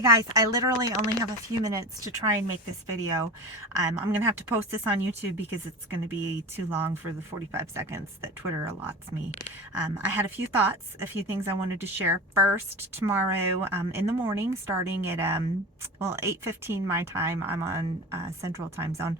Hey guys, I literally only have a few minutes to try and make this video. I'm going to have to post this on YouTube because it's going to be too long for the 45 seconds that Twitter allots me. I had a few thoughts, a few things I wanted to share. First, tomorrow in the morning, starting at 8:15 my time, I'm on Central Time Zone,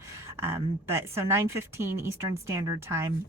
but so 9:15 Eastern Standard Time.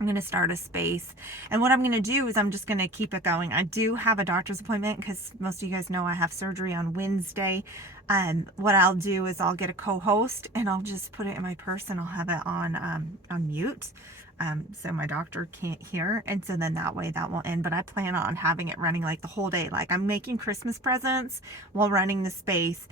I'm going to start a space, and what I'm going to do is I'm just going to keep it going. I do have a doctor's appointment because most of you guys know I have surgery on Wednesday. What I'll do is I'll get a co-host and I'll just put it in my purse and I'll have it on mute, so my doctor can't hear, and so then that way that won't end. But I plan on having it running like the whole day. Like I'm making Christmas presents while running the space,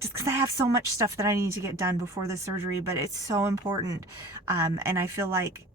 just because I have so much stuff that I need to get done before the surgery, but it's so important, and I feel like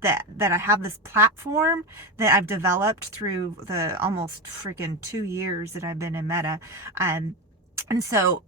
that I have this platform that I've developed through the almost freaking 2 years that I've been in Meta. And so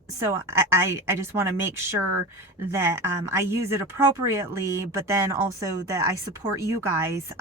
I just want to make sure that I use it appropriately, but then also that I support you guys,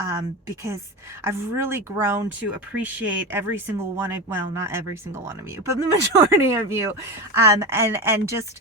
because I've really grown to appreciate every single one of, well, not every single one of you, but the majority of you, and just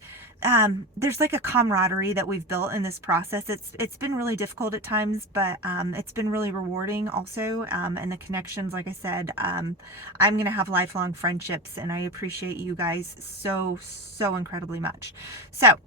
there's like a camaraderie that we've built in this process. It's been really difficult at times, but it's been really rewarding also. And the connections, like I said, I'm gonna have lifelong friendships, and I appreciate you guys so incredibly much. So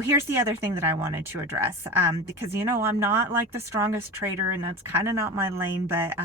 here's the other thing that I wanted to address, because I'm not like the strongest trader, and that's kind of not my lane, but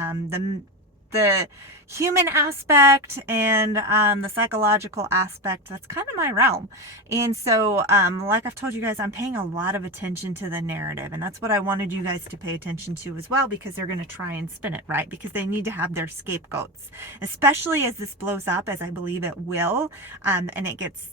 the human aspect and the psychological aspect, that's kind of my realm. And so like I've told you guys, I'm paying a lot of attention to the narrative, and that's what I wanted you guys to pay attention to as well, because they're going to try and spin it, right? Because they need to have their scapegoats, especially as this blows up, as I believe it will, and it gets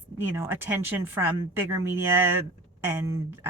attention from bigger media and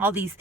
all these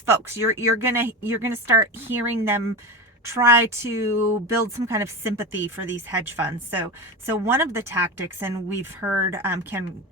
folks. You're gonna start hearing them try to build some kind of sympathy for these hedge funds. So one of the tactics, and we've heard Ken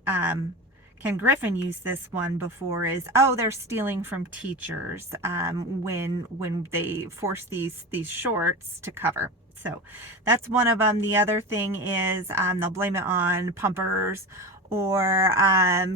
Griffin use this one before, is, oh, they're stealing from teachers when they force these shorts to cover. So that's one of them. The other thing is they'll blame it on pumpers, or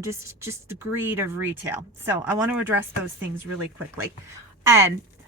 just the greed of retail. So I want to address those things really quickly.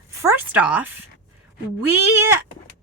First off, we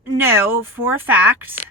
know for a fact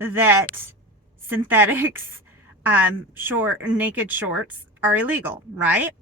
that synthetics, naked shorts are illegal, right?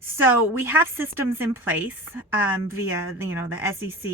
So we have systems in place via the SEC,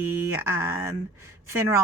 FINRA,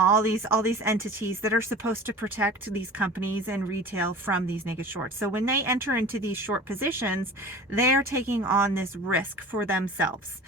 all these entities that are supposed to protect these companies and retail from these naked shorts. So when they enter into these short positions, they are taking on this risk for themselves,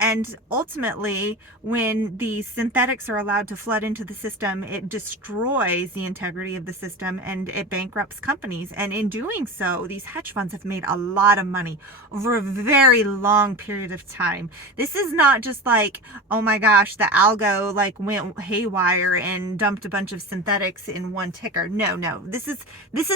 and ultimately, when these synthetics are allowed to flood into the system, it destroys the integrity of the system and it bankrupts companies. And in doing so, these hedge funds have made a lot of money over a very long period of time. This is not just like, oh my gosh, the algo like went haywire and dumped a bunch of synthetics in one ticker. No, this is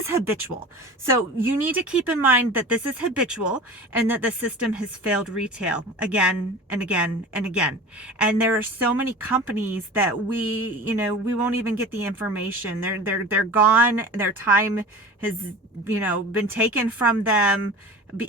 habitual. So you need to keep in mind that this is habitual, and that the system has failed retail again and again and again. And there are so many companies that we won't even get the information. They're gone. Their time has been taken from them,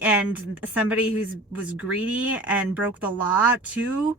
and somebody was greedy and broke the law to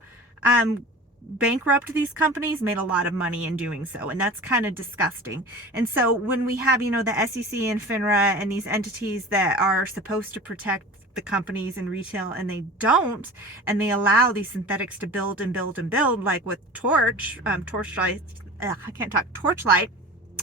bankrupt these companies made a lot of money in doing so, and that's kind of disgusting. And so when we have the SEC and FINRA and these entities that are supposed to protect the companies and retail, and they don't, and they allow these synthetics to build and build and build, like with Torchlight,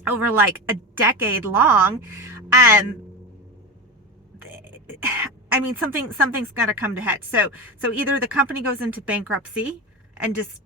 over like a decade long. I mean, something's got to come to head. So either the company goes into bankruptcy and just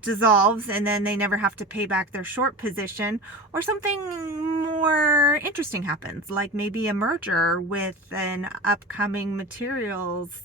dissolves, and then they never have to pay back their short position, or something more interesting happens, like maybe a merger with an upcoming materials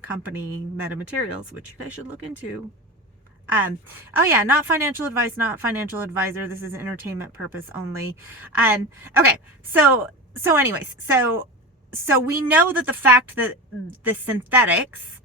company, Meta Materials, which you guys should look into. Oh yeah, not financial advice, not financial advisor. This is entertainment purpose only. Okay, so anyways, so we know that the fact that the synthetics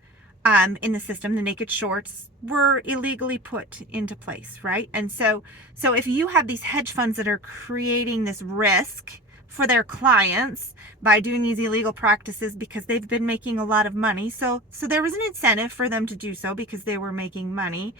in the system, the naked shorts, were illegally put into place, right? And so if you have these hedge funds that are creating this risk for their clients by doing these illegal practices because they've been making a lot of money, so there was an incentive for them to do so because they were making money.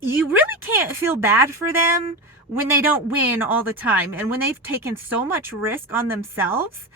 You really can't feel bad for them when they don't win all the time and when they've taken so much risk on themselves.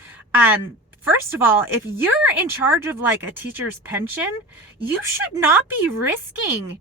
First of all, if you're in charge of like a teacher's pension, you should not be risking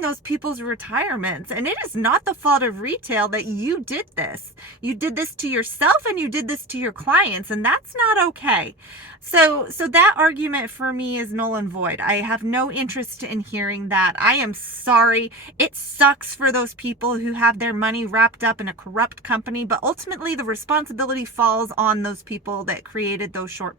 those people's retirements. And it is not the fault of retail that you did this. You did this to yourself and you did this to your clients, and that's not okay. So that argument for me is null and void. I have no interest in hearing that. I am sorry. It sucks for those people who have their money wrapped up in a corrupt company, but ultimately the responsibility falls on those people that created those short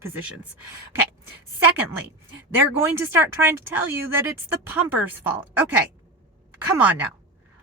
positions. Okay. Secondly, they're going to start trying to tell you that it's the pumper's fault. Okay. Come on now.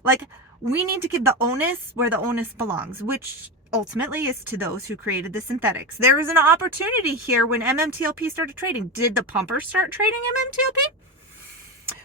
Like, we need to give the onus where the onus belongs, which ultimately is to those who created the synthetics. There was an opportunity here when MMTLP started trading. Did the pumpers start trading MMTLP?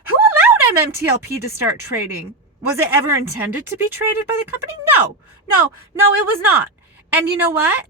Who allowed MMTLP to start trading? Was it ever intended to be traded by the company? No, it was not. And you know what?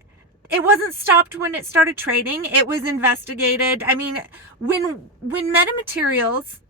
It wasn't stopped when it started trading. It was investigated. I mean, when Metamaterials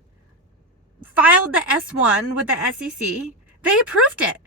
filed the S1 with the SEC, they approved it.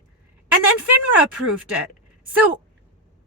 And then FINRA approved it. So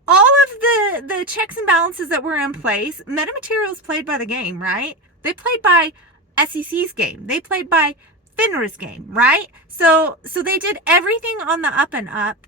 all of the checks and balances that were in place, Metamaterials played by the game, right? They played by SEC's game. They played by FINRA's game, right? So they did everything on the up and up.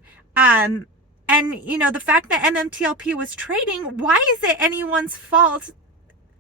And, you know, the fact that MMTLP was trading, why is it anyone's fault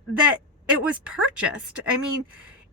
that it was purchased? I mean,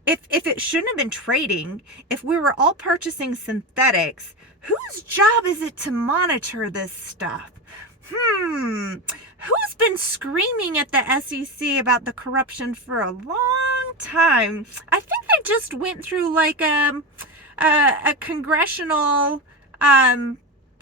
if it shouldn't have been trading, if we were all purchasing synthetics, whose job is it to monitor this stuff? Who's been screaming at the SEC about the corruption for a long time? I think they just went through like a congressional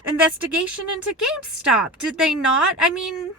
investigation into GameStop. Did they not? I mean,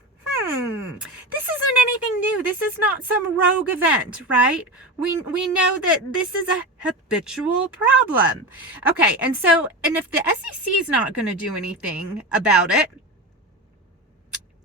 this isn't anything new. This is not some rogue event, right? We know that this is a habitual problem. Okay, and if the SEC is not going to do anything about it,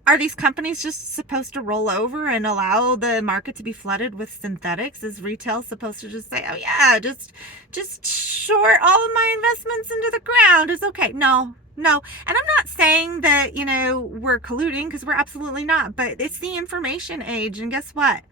are these companies just supposed to roll over and allow the market to be flooded with synthetics? Is retail supposed to just say, oh yeah, just short all of my investments into the ground? It's okay. No. And I'm not saying that, you know, we're colluding, because we're absolutely not, but it's the information age. And guess what?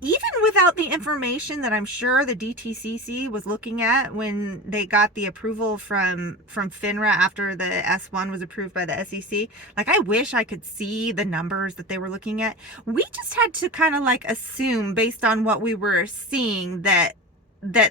Even without the information that I'm sure the DTCC was looking at when they got the approval from FINRA after the S1 was approved by the SEC, like, I wish I could see the numbers that they were looking at. We just had to kind of like assume based on what we were seeing that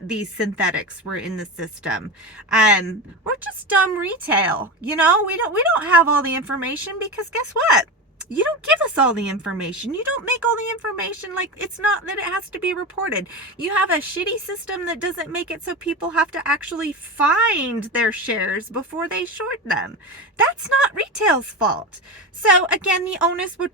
these synthetics were in the system. We're just dumb retail, you know. We don't have all the information, because guess what? You don't give us all the information. You don't make all the information. Like, it's not that it has to be reported. You have a shitty system that doesn't make it so people have to actually find their shares before they short them. That's not retail's fault. So again, the onus would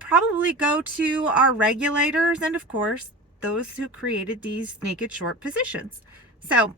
probably go to our regulators and, of course, those who created these naked short positions. So,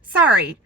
sorry.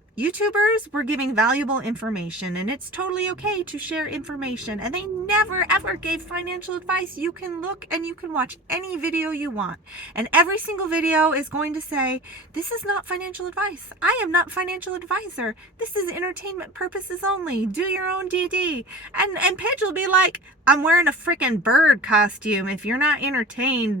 YouTubers were giving valuable information, and it's totally okay to share information, and they never ever gave financial advice. You can look and you can watch any video you want, and every single video is going to say, this is not financial advice. I am not a financial advisor. This is entertainment purposes only. Do your own DD. And Pidge will be like, I'm wearing a freaking bird costume. If you're not entertained,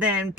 then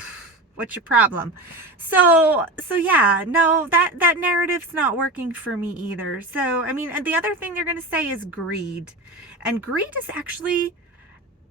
what's your problem? So yeah, no, that narrative's not working for me either. So, I mean, and the other thing they're going to say is greed. And greed is actually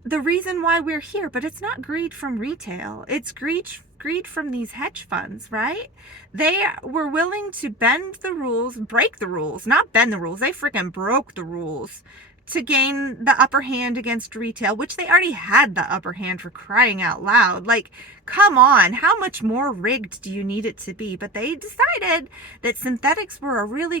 the reason why we're here, but it's not greed from retail. It's greed from these hedge funds, right? They were willing to bend the rules, break the rules, not bend the rules. They freaking broke the rules to gain the upper hand against retail, which they already had the upper hand, for crying out loud. Like, come on, how much more rigged do you need it to be? But they decided that synthetics were a really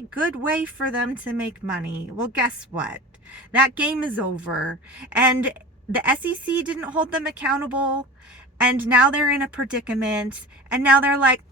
good way for them to make money. Well, guess what? That game is over. And the SEC didn't hold them accountable. And now they're in a predicament. And now they're like,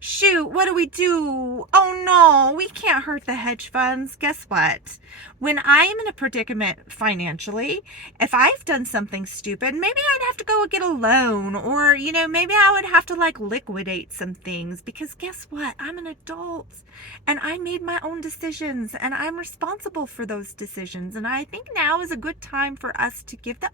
shoot, what do we do? Oh no, we can't hurt the hedge funds. Guess what? When I am in a predicament financially, if I've done something stupid, maybe I'd have to go get a loan, or, maybe I would have to like liquidate some things, because guess what? I'm an adult and I made my own decisions and I'm responsible for those decisions. And I think now is a good time for us to give the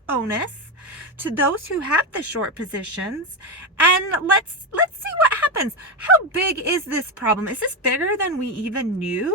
onus to those who have the short positions, and let's see what happens. How big is this problem? Is this bigger than we even knew?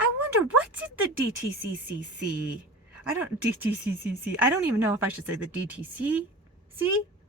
I wonder, what did the DTCCC, I don't even know if I should say the DTCC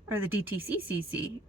or the DTCCC.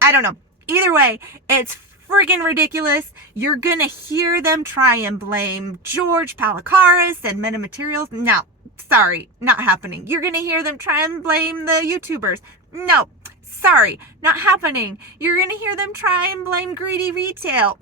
I don't know. Either way, it's friggin' ridiculous. You're gonna hear them try and blame George Palikaris and Metamaterials. No, sorry, not happening. You're gonna hear them try and blame the YouTubers. No, sorry, not happening. You're gonna hear them try and blame greedy retail.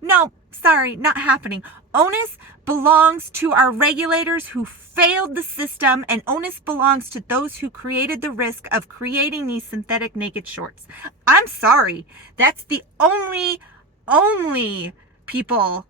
No, sorry, not happening. Onus belongs to our regulators who failed the system, and onus belongs to those who created the risk of creating these synthetic naked shorts. I'm sorry. That's the only people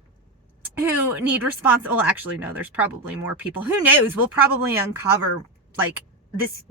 who need responsible. Well, actually, no, there's probably more people. Who knows? We'll probably uncover like this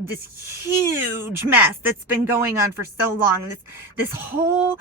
huge mess that's been going on for so long. This whole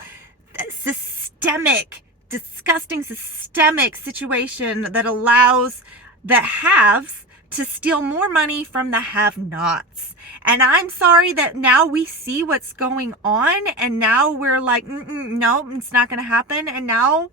disgusting systemic situation that allows the haves to steal more money from the have-nots. And I'm sorry that now we see what's going on, and now we're like, no, it's not going to happen. And now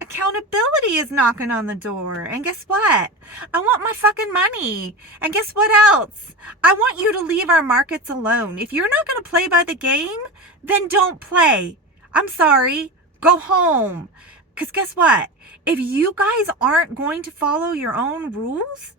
accountability is knocking on the door. And guess what? I want my fucking money. And guess what else? I want you to leave our markets alone. If you're not going to play by the game, then don't play. I'm sorry. Go home. Because guess what? If you guys aren't going to follow your own rules,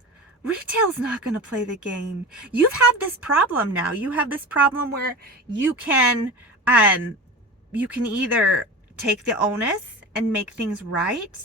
retail's not going to play the game. You've had this problem now. You have this problem where you can either take the onus and make things right,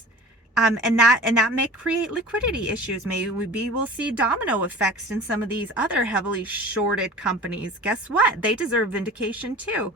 and that may create liquidity issues. Maybe we'll see domino effects in some of these other heavily shorted companies. Guess what? They deserve vindication too.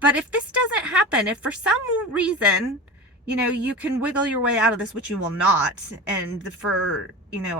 But if this doesn't happen, if for some reason, you can wiggle your way out of this, which you will not, and for,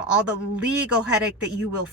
all the legal headache that you will,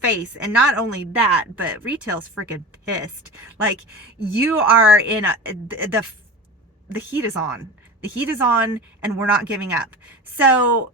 face. And not only that, but retail's freaking pissed. Like, you are in the heat is on. The heat is on, and we're not giving up. So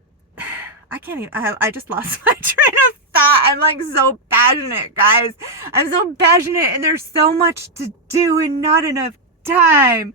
I can't even, I just lost my train of thought. I'm like so passionate, guys. I'm so passionate, and there's so much to do and not enough time.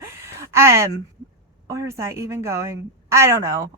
Where is that even going? I don't know,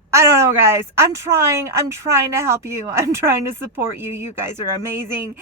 guys. I'm trying to help you. I'm trying to support you. You guys are amazing.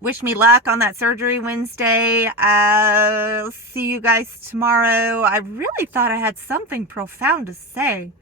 Wish me luck on that surgery Wednesday. I'll see you guys tomorrow. I really thought I had something profound to say.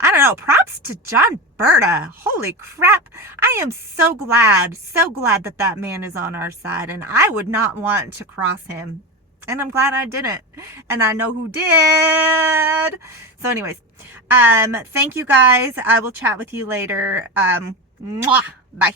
I don't know. Props to John Berta. Holy crap. I am so glad that man is on our side, and I would not want to cross him. And I'm glad I didn't. And I know who did. So anyways, thank you guys. I will chat with you later. Bye.